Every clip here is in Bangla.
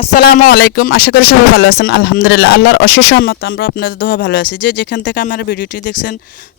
আসসালামু আলাইকুম, আশা করি সবাই ভালো আছেন। আলহামদুলিল্লাহ, আল্লাহর অশেষ রহমতে আমরা আপনাদের দোয়া ভালো আছি। যে যেখান থেকে আমার ভিডিওটি দেখছেন,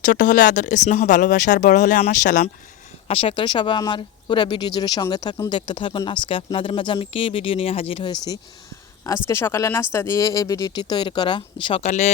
ছোট হলে আদর, স্নেহ, ভালোবাসা, আর বড় হলে আমার সালাম। আশা করি সবাই আমার পুরো ভিডিও জুড়ে সঙ্গে থাকুন, দেখতে থাকুন। আজকে আপনাদের মাঝে আমি কী ভিডিও নিয়ে হাজির হয়েছি। আজকে সকালে নাস্তা দিয়ে এই ভিডিওটি তৈরি করা। সকালে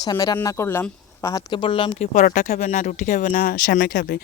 শ্যামে রান্না করলাম। ফাহাদকে বললাম কি পরোটা খাবে না, রুটি খাবে না, শ্যামে খাবে।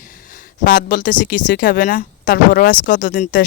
ফাহাদ বলতেছে কিছুই খাবে না। তারপরেও আজ কতদিন তো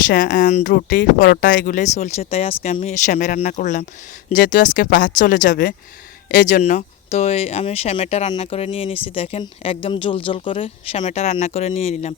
রুটি পরোটা এগুলোই চলছে, তাই আজকে আমি শ্যামে রান্না করলাম, যেহেতু আজকে ফাহাদ চলে যাবে এই জন্য। তো আমি শ্যামেটা রান্না করে নিয়ে নিছি। দেখেন একদম জোল জোল করে শ্যামেটা রান্না করে নিয়ে নিলাম।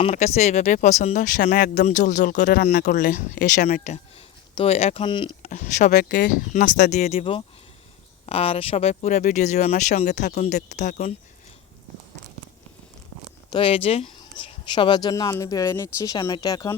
আমার কাছে এইভাবে পছন্দ, শ্যামে একদম জোল জোল করে রান্না করলে এই শ্যামেটা। তো এখন সবাইকে নাস্তা দিয়ে দিব, আর সবাই পুরো ভিডিও জুড়ে আমার সঙ্গে থাকুন, দেখতে থাকুন। তো এই যে সবার জন্য আমি বেড়ে নিচ্ছি শ্যামেটা। এখন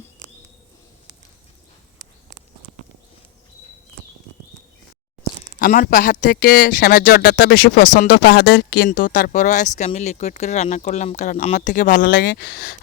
আমার পাহাড় থেকে শ্যামের জর্দাটা বেশি পছন্দ পাহাড়ের, কিন্তু তারপরও আজকে আমি লিকুইড করে রান্না করলাম, কারণ আমার থেকে ভালো লাগে।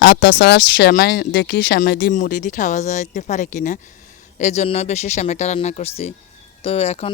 আর তাছাড়া শ্যামাই দেখি শ্যামাই দিয়ে মুড়ি দিয়ে খাওয়া যাইতে পারে কিনা, এই জন্য বেশি শ্যামেটা রান্না করছি। তো এখন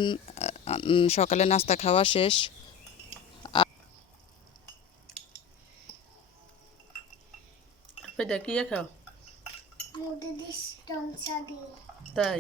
সকালে নাস্তা খাওয়া শেষ। দেখিয়ে খাও তাই।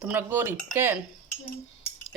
তোমরা গরিব কেন,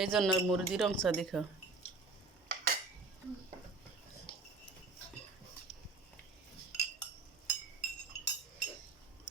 এই জন্য মুরগি রংসা দেখো।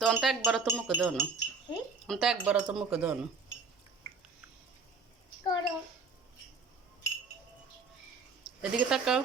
তো অন্ত একবারও তো মুখে দাও না, অন্ত একবারও তো মুখে দাও না। এদিকে তাকাও।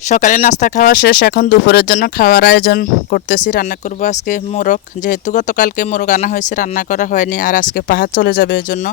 সকালে নাস্তা খাওয়া শেষ, এখন দুপুরের জন্য খাওয়ার আয়োজন করতেছি। রান্না করব আজকে মোরগ, যেহেতু গতকালকে মোরগ আনা হয়েছে, রান্না করা হয়নি। আর আজকে পাহাড় চলে যাবে, এই জন্য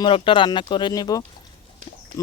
মোরগটা রান্না করে নিব।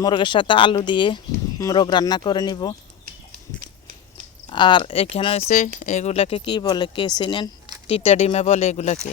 মোরগের সাথে আলু দিয়ে মোরগ রান্না করে নিব। আর এখানে হয়েছে এগুলাকে কি বলে কে চিনেন, টিটা ডিমে বলে এগুলাকে।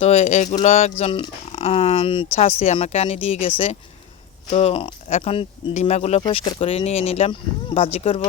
তো এগুলো একজন ছাসি আমাকে আনি দিয়ে গেছে। তো এখন ডিমাগুলো পরিষ্কার করে নিয়ে নিলাম, ভাজি করব।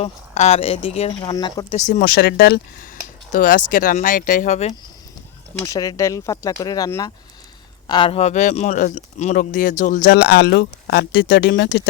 আর এদিকে রান্না করতেছি মশারির ডাল। তো আজকে রান্না এটাই হবে, মশারির ডাল পাতলা করে রান্না। আর হবে মোরগ দিয়ে ঝোল ঝাল আলু আর তিতা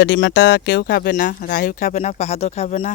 ডিমাটা কেউ খাবে না, রাহিও খাবে না, ফাহাদও খাবে না,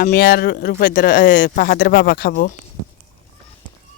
আমি আর রূপাইদের ফাহাদের বাবা খাবো।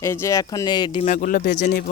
এই যে এখন এই ডিমাগুলো ভেজে নিব।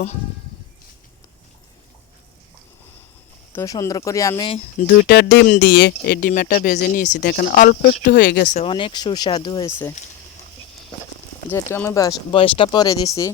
তো সুন্দর করে আমি 2টা ডিম দিয়ে এই ডিমাটা ভেজে নিয়েছি। দেখেন অল্প একটু হয়ে গেছে, অনেক সুস্বাদু হয়েছে। যেহেতু আমি বয়সটা পরে দিছি,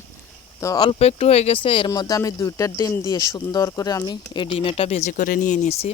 তো অল্প একটু হয়ে গেছে। এর মধ্যে আমি 2টা ডিম দিয়ে সুন্দর করে আমি এই ডিমেটা ভেজে করে নিয়ে নিয়েছি।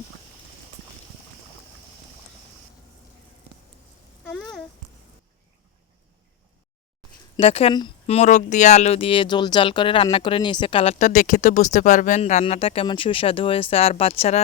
দেখেন মোরগ দিয়ে আলু দিয়ে ঝোল ঝাল করে রান্না করে নিয়েছে। কালারটা দেখে তো বুঝতে পারবেন রান্নাটা কেমন সুস্বাদু হয়েছে। আর বাচ্চারা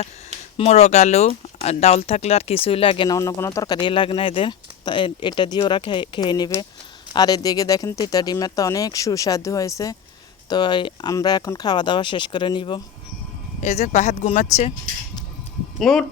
মোরগ আলু আর ডাল থাকলে আর কিছুই লাগে না, অন্য কোনো তরকারি লাগে না এদের। এটা দিয়ে ওরা খেয়ে নেবে। আর এদিকে দেখেন তিতা ডিমেরটা অনেক সুস্বাদু হয়েছে। তো আমরা এখন খাওয়া দাওয়া শেষ করে নিব। এই যে পাহাদ ঘুমাচ্ছে, উঠ,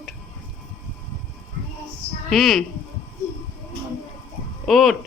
উঠ,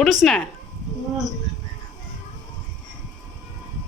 উঠুস না।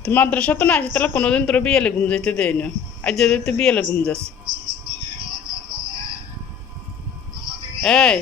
তুই মাদ্রাসা তো না আসি, তাহলে কোনোদিন তোর বিয়েলে ঘুম যাইতে দেয় না। আজ যদি তুই বিয়েলে ঘুম যাস, এই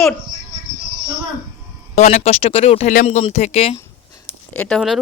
উঠ। অনেক কষ্ট করে উঠাইলাম ঘুম থেকে। এটা হলো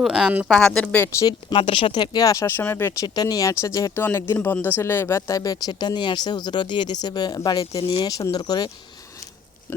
ফাহাদের বেডশিট, মাদ্রাসা থেকে আসার সময় বেডশিটটা নিয়ে আসছে। যেহেতু অনেক দিন বন্ধ ছিল এবার, তাই বেডশিটটা নিয়ে আসছে। হুজুরও দিয়ে দিছে বাড়িতে নিয়ে সুন্দর করে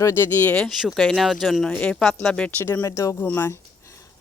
রোদে দিয়ে শুকাই নেওয়ার জন্য। এই পাতলা বেডশিটের মধ্যেও ঘুমায়।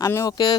আমি ওকে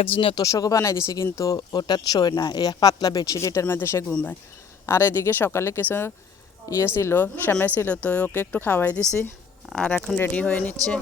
একজনের তোষকও বানাই দিছি, কিন্তু ওটা শোয় না, এই পাতলা বেডশিট এটার মধ্যে সে ঘুমায়। আর এদিকে সকালে কিছু ছিল, শ্যামে ছিল, তো ওকে একটু খাওয়াই দিছি। আর এখন রেডি হয়ে নিচ্ছে।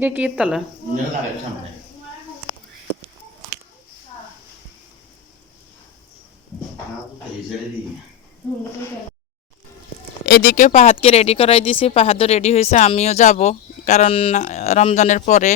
গে কি তলা এদিকে পাহাদকে রেডি করাই দিছি, পাহাদও রেডি হয়েছে, আমিও যাব। কারণ রমজানের পরে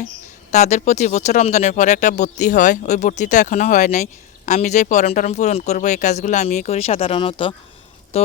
তাদের প্রতি বছর রমজানের পরে একটা ভর্তি হয়, ওই ভর্তিটা এখনও হয় নাই। আমি যাই ফরম টরম পূরণ করবো, এই কাজগুলো আমিই করি সাধারণত। তো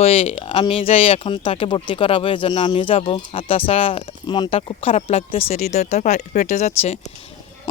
আমি যাই এখন তাকে ভর্তি করাবো, এই জন্য আমিও যাব। আর তাছাড়া মনটা খুব খারাপ লাগতেছে, হৃদয়টা ফেটে যাচ্ছে।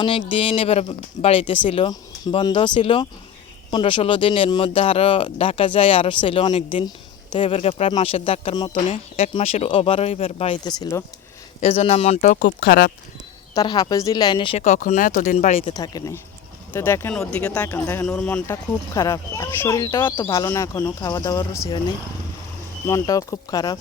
অনেক দিন এবার বাড়িতে ছিল, বন্ধ ছিল 15-16 দিনের মধ্যে, আরও ঢাকা যায় আরও ছিল অনেক দিন। তো এবার প্রায় মাসের ধাক্কার মতনে 1 মাসের ওভারও এবার বাড়িতে ছিল, এজন্য মনটাও খুব খারাপ। তার হাফেজি লাইনে সে কখনো এতদিন বাড়িতে থাকেনি। তো দেখেন ওর দিকে তাকান, দেখেন ওর মনটা খুব খারাপ। আর শরীরটাও অত ভালো না, এখনও খাওয়া দাওয়ার রুচি হয়নি, মনটাও খুব খারাপ।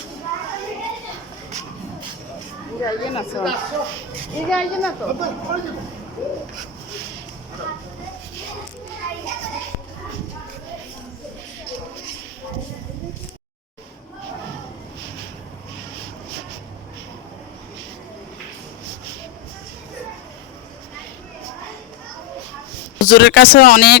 হুজুরের কাছে অনেক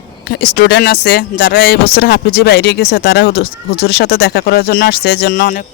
স্টুডেন্ট আছে যারা এই বছর হাফিজি বাইরে গেছে, তারা হুজুরের সাথে দেখা করার জন্য আসছে, এর জন্য অনেক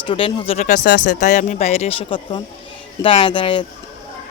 স্টুডেন্ট হুজুরের কাছে আছে। তাই আমি বাইরে এসে কতক্ষণ দাঁড়ায় দাঁড়ায়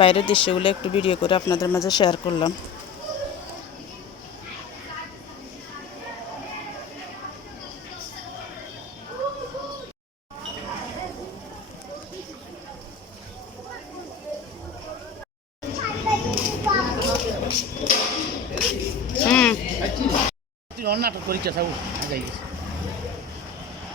বাইরের দৃশ্যগুলো একটু ভিডিও করে আপনাদের মাঝে শেয়ার করলাম।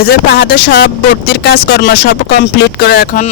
এই যে পাহাড়ে সব ভর্তির কাজকর্ম সব কমপ্লিট করে এখন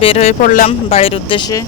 বের হয়ে পড়লাম বাড়ির উদ্দেশ্যে।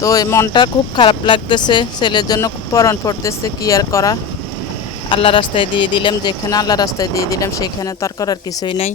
তো এই মনটা খুব খারাপ লাগতেছে, ছেলের জন্য খুব পরণ পড়তেছে, কি আর করা। আল্লাহ রাস্তায় দিয়ে দিলাম, যেখানে আল্লাহ রাস্তায় দিয়ে দিলাম সেখানে তার করার কিছুই নাই।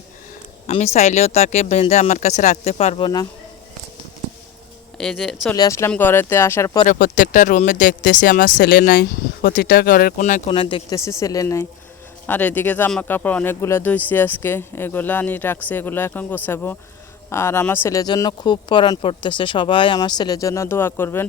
আমি চাইলেও তাকে বেঁধে আমার কাছে রাখতে পারবো না। এই যে চলে আসলাম ঘরেতে, আসার পরে প্রত্যেকটা রুমে দেখতেছি আমার ছেলে নাই, প্রতিটা ঘরের কোনায় কোনায় দেখতেছি ছেলে নাই। আর এদিকে জামা কাপড় অনেকগুলো ধুইছি আজকে, এগুলো আনি রাখছি, এগুলো এখন গোছাবো। আর আমার ছেলের জন্য খুব পরাণ পড়তেছে, সবাই আমার ছেলের জন্য দোয়া করবেন।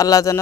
আল্লাহ যেন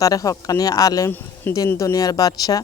তারে হক্কানি আলেম, দিন দুনিয়ার বাদশা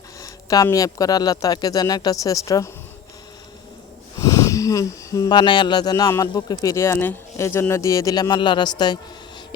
কামিয়াব করে, আল্লাহ তাকে যেন একটা শ্রেষ্ঠ বানাই, আল্লাহ যেন আমার বুকে ফিরিয়ে আনে। এই জন্য দিয়ে দিলাম আল্লাহ রাস্তায়।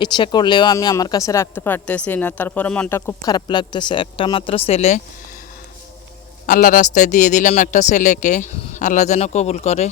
ইচ্ছা করলেও আমি আমার কাছে রাখতে পারতেছি না, তারপরে মনটা খুব খারাপ লাগতেছে। একটা মাত্র ছেলে, আল্লাহ রাস্তায় দিয়ে দিলাম একটা ছেলেকে, আল্লাহ যেন কবুল করে।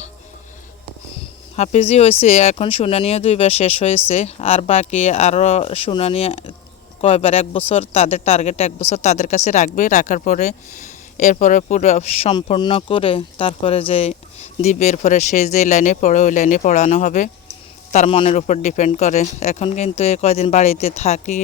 হাফিজি হয়েছে, এখন শুনানিও 2 বার শেষ হয়েছে, আর বাকি আরও শুনানি কয়বার, 1 বছর তাদের টার্গেট, 1 বছর তাদের কাছে রাখবে, রাখার পরে এরপরে পুরো সম্পূর্ণ করে তারপরে যে দিবে, এরপরে সে যে লাইনে পড়ে ওই লাইনে পড়ানো হবে, তার মনের উপর ডিপেন্ড করে। এখন কিন্তু এই কয়দিন বাড়িতে থাকি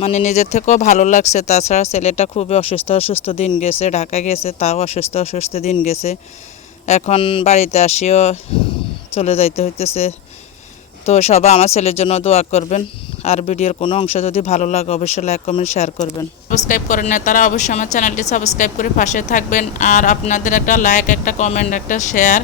মানে নিজের থেকেও ভালো লাগছে। তাছাড়া ছেলেটা খুবই অসুস্থ দিন গেছে, ঢাকা গেছে, তাও অসুস্থ দিন গেছে। এখন বাড়িতে আসিও চলে যাইতে হইতেছে। তো সবাই আমার ছেলের জন্য দোয়া করবেন। আর ভিডিওর কোনো অংশ যদি ভালো লাগে অবশ্যই লাইক কমেন্ট শেয়ার করবেন। সাবস্ক্রাইব করেন না তারা অবশ্যই আমার চ্যানেলটি সাবস্ক্রাইব করে পাশে থাকবেন। আর আপনাদের একটা লাইক, একটা কমেন্ট, একটা শেয়ার,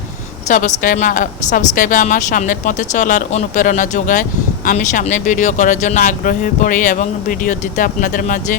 সাবস্ক্রাইবে আমার সামনের পথে চলার অনুপ্রেরণা যোগায়। আমি সামনে ভিডিও করার জন্য আগ্রহী পড়ি এবং ভিডিও দিতে আপনাদের মাঝে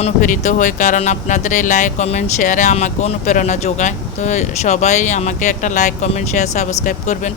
অনুপ্রেরিত হই, কারণ আপনাদের এই লাইক কমেন্ট শেয়ারে আমাকে অনুপ্রেরণা যোগায়। তো সবাই আমাকে একটা লাইক কমেন্ট শেয়ার সাবস্ক্রাইব করবেন।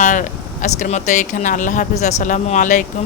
আর আজকের মতো এখানে, আল্লাহ হাফিজ, আসসালামু আলাইকুম।